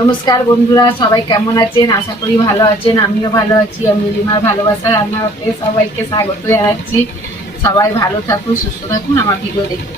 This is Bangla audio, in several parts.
নমস্কার বন্ধুরা, সবাই কেমন আছেন? আশা করি ভালো আছেন। আমিও ভালো আছি। আমি রিমার ভালোবাসা রান্নাঘরে সবাইকে স্বাগত জানাচ্ছি। সবাই ভালো থাকুন, সুস্থ থাকুন, আমার ভিডিও দেখুন।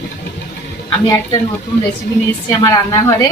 আমি একটা নতুন রেসিপি নিয়ে এসেছি আমার রান্নাঘরে,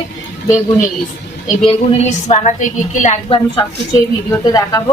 বেগুন ইলিশ। এই বেগুন ইলিশ বানাতে কী কী লাগবে আমি সব কিছু এই ভিডিওতে দেখাবো।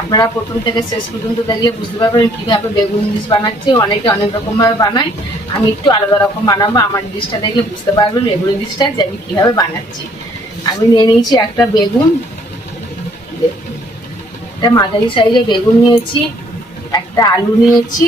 আপনারা প্রথম থেকে শেষ পর্যন্ত দেখলে বুঝতে পারবেন কীভাবে বেগুন ইলিশ বানাচ্ছে। অনেকে অনেক রকমভাবে বানায়, আমি একটু আলাদা রকম বানাবো। আমার ইলিশটা দেখলে বুঝতে পারবেন বেগুন ইলিশটা যে আমি কীভাবে বানাচ্ছি। আমি নিয়ে নিয়েছি একটা বেগুন, একটা মাঝারি সাইজে বেগুন নিয়েছি, একটা আলু নিয়েছি,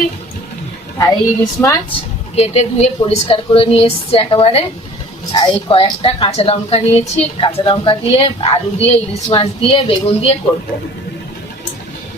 আর ইলিশ মাছ কেটে ধুয়ে পরিষ্কার করে নিয়ে এসেছি একেবারে। আর এই কয়েকটা কাঁচা লঙ্কা নিয়েছি, কাঁচা লঙ্কা দিয়ে আলু দিয়ে ইলিশ মাছ দিয়ে বেগুন দিয়ে করব।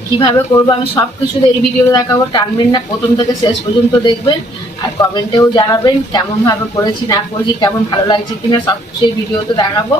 কিভাবে করব আমি সব কিছু এই ভিডিওতে দেখাবো, টানবেন না, প্রথম থেকে শেষ পর্যন্ত দেখবেন। আর কমেন্টেও জানাবেন কেমন ভাবে করেছি না করেছি, কেমন ভালো লাগছে কিনা, সব কিছু এই ভিডিওতে দেখাবো।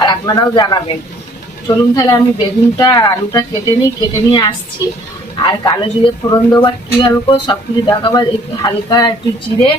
আর আপনারাও জানাবেন। চলুন তাহলে আমি বেগুনটা আর আলুটা কেটে নিয়ে আসছি। আর কালো জিরে ফোড়ন দেবো আর কীভাবে করে সব কিছু দেখাবো। একটু হালকা একটু জিরে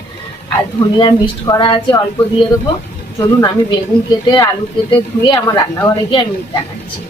আর ধনিয়া মিক্সড করা আছে, অল্প দিয়ে দেবো। চলুন আমি বেগুন কেটে আলু কেটে ধুয়ে আমার রান্নাঘরে গিয়ে আমি দেখাচ্ছি।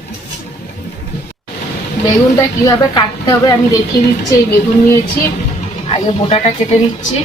বেগুনটা কিভাবে কাটতে হবে আমি দেখিয়ে দিচ্ছি। এই বেগুন নিয়েছি, আগে বোটাটা কেটে নিচ্ছি।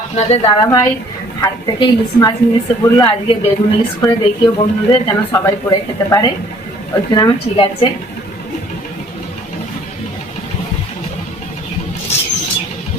আপনাদের দাদাভাই হাট থেকে ইলিশ মাছ নিয়ে এসে বললো আজকে বেগুন ইলিশ করে দেখিও বন্ধুদের, যেন সবাই করে খেতে পারে। ওইখানে আমার ঠিক আছে।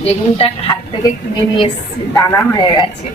বেগুনটা হাট থেকে কিনে নিয়ে এসেছি, দানা হয়ে গেছে।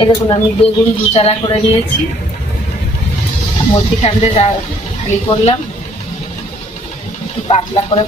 এই দেখুন আমি বেগুন দুচারা করে নিয়েছি, মধ্যিখানে খালি করলাম, একটু পাতলা করে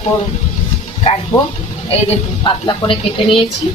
কাটবো। এই দেখুন পাতলা করে কেটে নিয়েছি।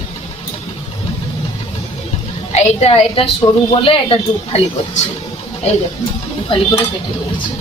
এটা সরু বলে এটা দু ফালি করছি। এই দেখুন দু ফালি করে কেটে নিয়েছি।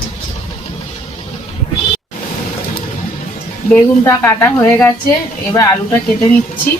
বেগুনটা কাটা হয়ে গেছে, এবার আলুটা কেটে নিচ্ছি।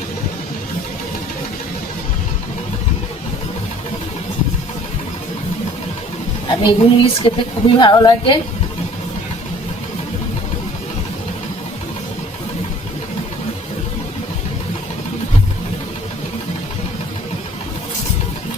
আর বেগুন ইলিশ খেতে খুবই ভালো লাগে।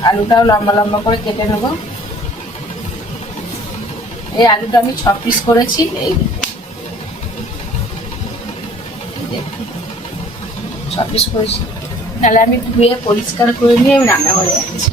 আলুটাও লম্বা লম্বা করে কেটে নেব। এই আলুটা আমি 6 পিস করেছি। এই 6 পিস করেছি। তাহলে আমি ধুয়ে পরিষ্কার করে নিয়ে আমি রান্নাঘরে যাচ্ছি।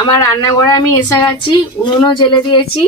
আমার রান্নাঘরে আমি এসে গেছি, উনুনও জেলে দিয়েছি,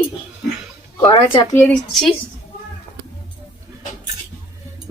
কড়া চাপিয়ে দিচ্ছি।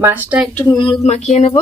মাছটা একটু নুন হলুদ মাখিয়ে নেব,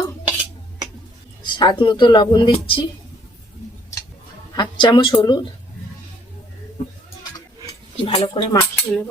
স্বাদ মতো লবণ দিচ্ছি, 1/2 চামচ হলুদ, ভালো করে মাখিয়ে নেব।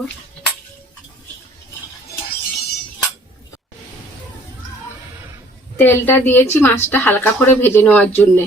তেলটা দিয়েছি মাছটা হালকা করে ভেজে নেওয়ার জন্য।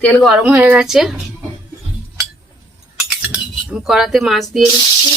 তেল গরম হয়ে গেছে, আমি কড়াতে মাছ দিয়ে দিচ্ছি।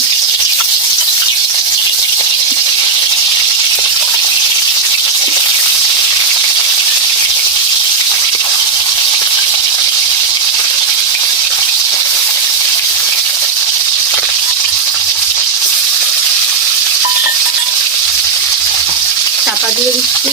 চাপা দিয়ে দিচ্ছি।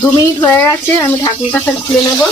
2 মিনিট হয়ে গেছে, আমি ঢাকনাটা ফের খুলে নেব।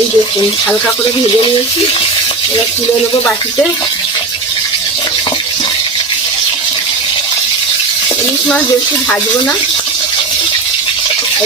এই দেখুন হালকা করে ভেজে নিয়েছি, এবার তুলে নেবো বাটিতে। ইলিশ মাছ বেশি ভাজবো না,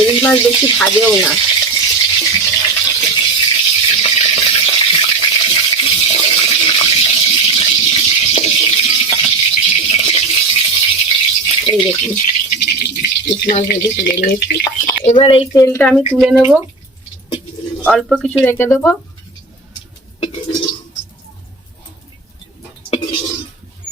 ইলিশ মাছ বেশি ভাজেও না। এই দেখুন ইলিশ মাছ ভেজে তুলে নিয়েছি। এবার এই তেলটা আমি তুলে নেব, অল্প কিছু রেখে দেবো।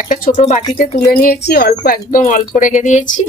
একটা ছোট বাটিতে তুলে নিয়েছি, একদম অল্প রেখে দিয়েছি।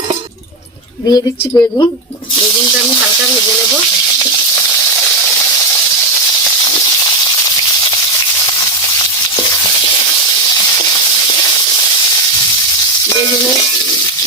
দিয়ে দিচ্ছি বেগুনটা আমি হালকা ভেজে নেব।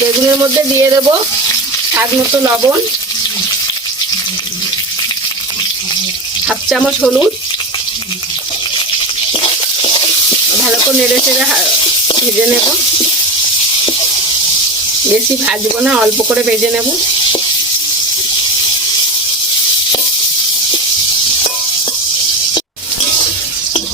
বেগুনের মধ্যে দিয়ে দেব স্বাদ মতো লবণ, 1/2 চামচ হলুদ, ভালো করে নেড়ে চেড়ে ভেজে নেব। বেশি ভাজবো না, অল্প করে ভেজে নেব।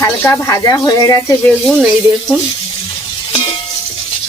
হালকা ভাজা হয়ে গেছে বেগুন, এই দেখুন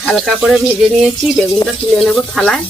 হালকা করে ভেজে নিয়েছি। বেগুনটা তুলে নেব থালায়।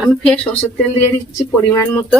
আমি ফের সরষের তেল দিয়ে দিচ্ছি পরিমাণ মতো।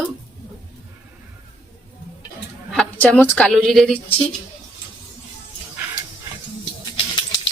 হাফ চামচ কালো জিরে দিচ্ছি,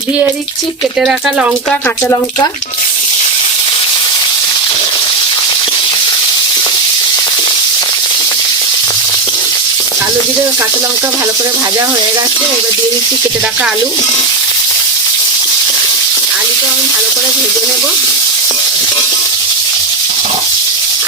দিয়ে দিচ্ছি কেটে রাখা লঙ্কা, কাঁচা লঙ্কা। কালো জিরে কাঁচা লঙ্কা ভালো করে ভাজা হয়ে গেছে। এবার দিয়ে দিচ্ছি কেটে রাখা আলু। আলুটা আমি ভালো করে ভেজে নেব।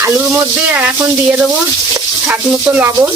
আলুর মধ্যে এখন দিয়ে দেবো স্বাদ মতো লবণ,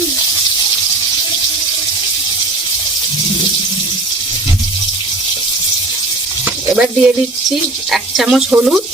এবার দিয়ে দিচ্ছি 1 চামচ হলুদ।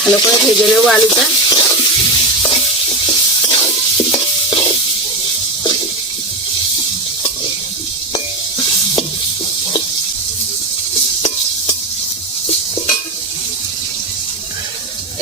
ভালো করে ভেজে নেবো আলুটা।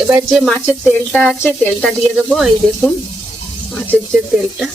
এবার যে মাছের তেলটা আছে তেলটা দিয়ে দেবো। এই দেখুন মাছের যে তেলটা,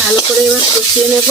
ভালো করে এবার কষিয়ে নেব।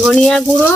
ধনিয়া গুঁড়ো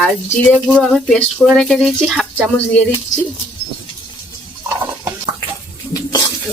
আর জিরে গুঁড়ো আমি পেস্ট করে রেখে দিয়েছি, হাফ চামচ দিয়ে দিচ্ছি।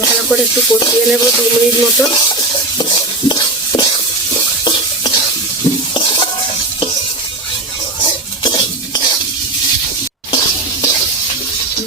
ভালো করে একটু কষিয়ে নেব 2 মিনিট মতো।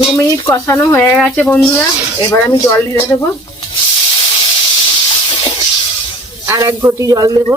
দু মিনিট কষানো হয়ে গেছে বন্ধুরা। এবার আমি জল ঢেলে দেবো, আর 1 ঘটি জল দেব।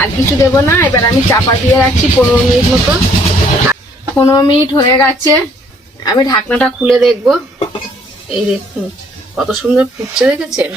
আর কিছু দেব না। এবার আমি চাপা দিয়ে রাখছি 15 মিনিট মতো। 15 মিনিট হয়ে গেছে, আমি ঢাকনাটা খুলে দেখব। এই দেখুন কত সুন্দর ফুটছে, দেখেছেন?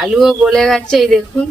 আলুও গলে গেছে, এই দেখুন।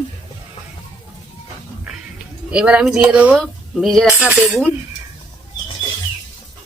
এবার আমি দিয়ে দেবো ভেজে রাখা বেগুন,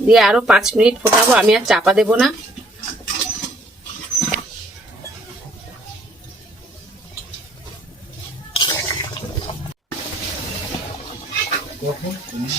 দিয়ে আরো 5 মিনিট ফোটাবো। আমি আর চাপা দেব না।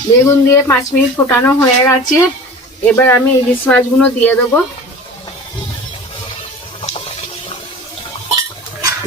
বেগুন দিয়ে 5 মিনিট ফোটানো হয়ে গেছে। এবার আমি ইলিশ মাছগুলো দিয়ে দেবো,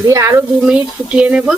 দিয়ে আরো 2 মিনিট ফুটিয়ে নেব।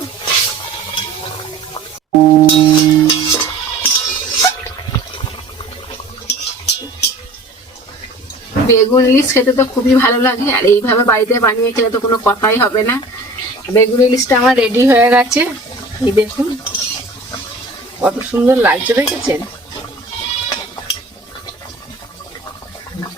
বেগুন ইলিশ খেতে তো খুবই ভালো লাগে, আর এইভাবে বাড়িতে বানিয়ে খেলে তো কোনো কথাই হবে না। বেগুন ইলিশটা আমার রেডি হয়ে গেছে। এই দেখুন কত সুন্দর লাগছে, দেখেছেন?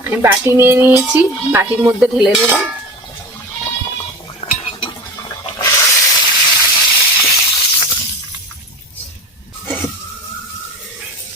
আমি বাটি নিয়ে নিয়েছি, বাটির মধ্যে ঢেলে নেব।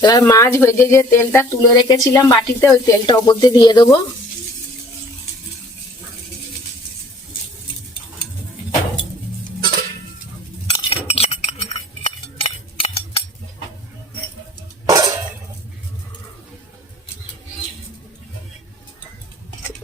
এবার মাছ ভেজে যে তেলটা তুলে রেখেছিলাম বাটিতে, ওই তেলটা ওপর দিয়ে দিয়ে দেবো।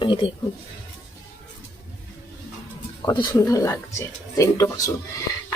এই দেখুন কত সুন্দর লাগছে,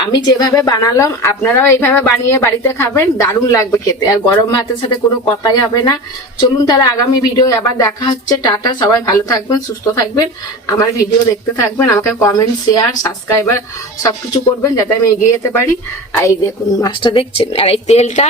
আমি যেভাবে বানালাম আপনারাও এইভাবে বানিয়ে বাড়িতে খাবেন, দারুণ লাগবে খেতে। আর গরম ভাতের সাথে কোনো কথাই হবে না। চলুন তাহলে আগামী ভিডিও আবার দেখা হচ্ছে। টাটা, সবাই ভালো থাকবেন, সুস্থ থাকবেন, আমার ভিডিও দেখতে থাকবেন, আমাকে কমেন্ট, শেয়ার, সাবস্ক্রাইবার সবকিছু করবেন যাতে আমি এগিয়ে যেতে পারি। আর এই দেখুন মাছটা দেখছেন, আর এই তেলটা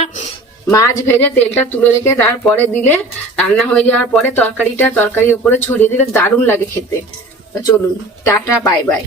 মাছ ভেজে তেলটা তুলে রেখে তারপরে দিলে, রান্না হয়ে যাওয়ার পরে তরকারির উপরে ছড়িয়ে দিলে দারুণ লাগে খেতে। চলুন টাটা, বাই বাই।